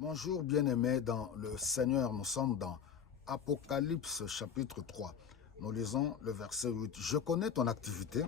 Bonjour bien-aimés dans le Seigneur, nous sommes dans Apocalypse chapitre 3. Nous lisons le verset 8. Je connais ton activité,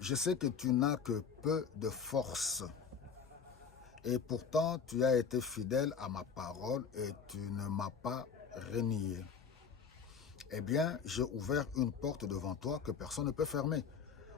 je sais que tu n'as que peu de force et pourtant tu as été fidèle à ma parole et tu ne m'as pas renié. Eh bien, j'ai ouvert une porte devant toi que personne ne peut fermer.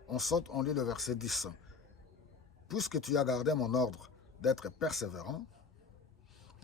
On lit le verset 10. Puisque tu as gardé mon ordre d'être persévérant,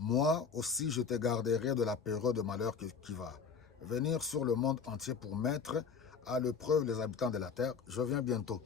moi aussi je te garderai de la période de malheur qui va venir sur le monde entier pour mettre à l'épreuve les habitants de la terre. Je viens bientôt.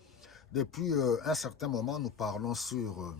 Depuis un certain moment, nous parlons sur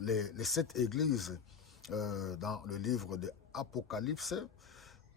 les sept églises dans le livre de Apocalypse,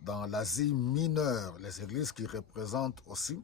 dans l'Asie mineure, les églises qui représentent aussi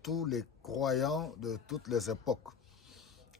tous les croyants de toutes les époques.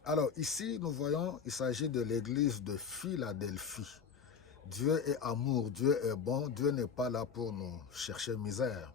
Alors ici, nous voyons, il s'agit de l'église de Philadelphie. Dieu est amour, Dieu est bon, Dieu n'est pas là pour nous chercher misère.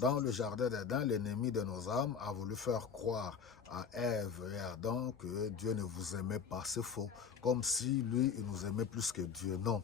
Dans le jardin d'Éden, l'ennemi de nos âmes a voulu faire croire à Ève et à Adam que Dieu ne vous aimait pas, c'est faux. Comme si lui, il nous aimait plus que Dieu, non.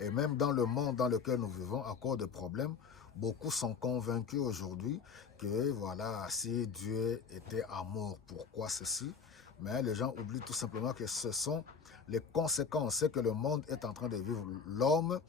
Et même dans le monde dans lequel nous vivons, à cause de problèmes, beaucoup sont convaincus aujourd'hui que voilà, si Dieu était amour, pourquoi ceci? Mais les gens oublient tout simplement que ce sont les conséquences que le monde est en train de vivre. L'homme,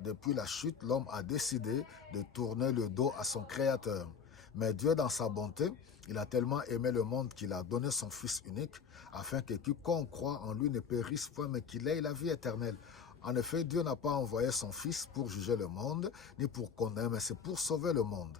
depuis la chute, l'homme a décidé de tourner le dos à son Créateur. Mais Dieu, dans sa bonté, il a tellement aimé le monde qu'il a donné son Fils unique, afin que quiconque croit en lui ne périsse point, mais qu'il ait la vie éternelle. En effet, Dieu n'a pas envoyé son Fils pour juger le monde, ni pour condamner, mais c'est pour sauver le monde.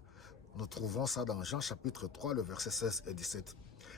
Nous trouvons ça dans Jean chapitre 3, le verset 16 et 17.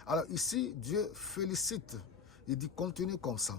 Alors ici, Dieu félicite. Il dit, continue comme ça.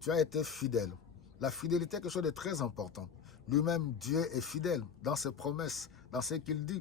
Tu as été fidèle. La fidélité est quelque chose de très important. Lui-même, Dieu est fidèle dans ses promesses, dans ce qu'il dit.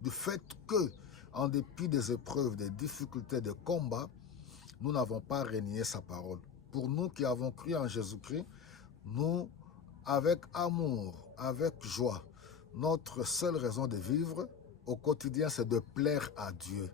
Du fait que, en dépit des épreuves, des difficultés, des combats, nous n'avons pas renié sa parole. Pour nous qui avons cru en Jésus-Christ, nous, avec amour, avec joie, notre seule raison de vivre au quotidien, c'est de plaire à Dieu.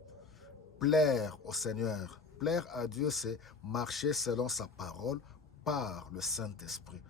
Plaire au Seigneur. Plaire à Dieu, c'est marcher selon sa parole par le Saint-Esprit.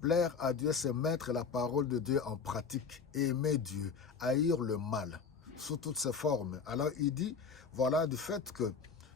Plaire à Dieu, c'est mettre la parole de Dieu en pratique, aimer Dieu, haïr le mal sous toutes ses formes. Alors il dit, voilà, du fait que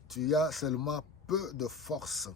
tu as seulement peu de force,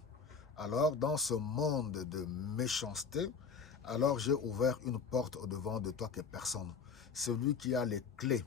alors dans ce monde de méchanceté, alors j'ai ouvert une porte au-devant de toi que personne. Celui qui a les clés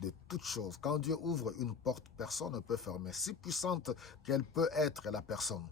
de toutes choses. Quand Dieu ouvre une porte, personne ne peut fermer. Si puissante qu'elle peut être la personne.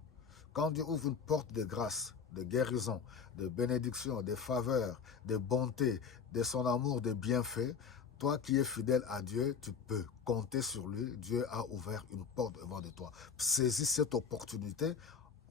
Quand Dieu ouvre une porte de grâce, de guérison, de bénédiction, de faveur, de bonté, de son amour, de bienfaits, toi qui es fidèle à Dieu, tu peux compter sur lui. Dieu a ouvert une porte devant de toi. Saisis cette opportunité,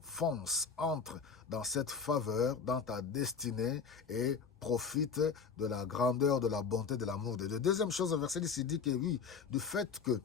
fonce, entre dans cette faveur, dans ta destinée et profite de la grandeur, de la bonté, de l'amour de Dieu. Deuxième chose, le verset 10, il dit que oui, du fait que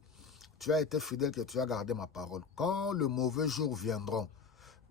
tu as été fidèle, que tu as gardé ma parole, quand le mauvais jour viendra,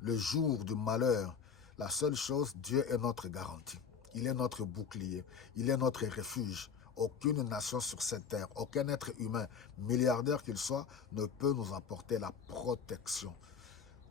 le jour du malheur, la seule chose, Dieu est notre garantie. Il est notre bouclier, il est notre refuge. Aucune nation sur cette terre, aucun être humain, milliardaire qu'il soit, ne peut nous apporter la protection.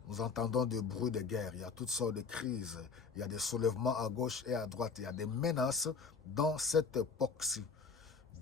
Nous entendons des bruits de guerre, il y a toutes sortes de crises, il y a des soulèvements à gauche et à droite, il y a des menaces dans cette époque-ci.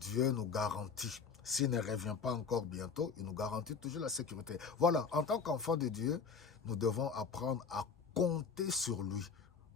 Dieu nous garantit, s'il ne revient pas encore bientôt, il nous garantit toujours la sécurité. Voilà, en tant qu'enfant de Dieu, nous devons apprendre à compter sur lui,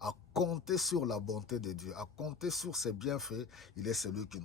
à compter sur la bonté de Dieu, à compter sur ses bienfaits. Il est celui qui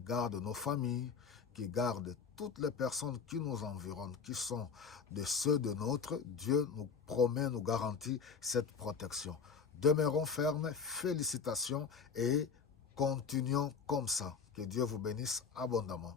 garde nos familles, qui garde toutes les personnes qui nous environnent, qui sont de ceux de notre. Dieu nous promet, nous garantit cette protection. Demeurons fermes, félicitations et continuons comme ça. Que Dieu vous bénisse abondamment.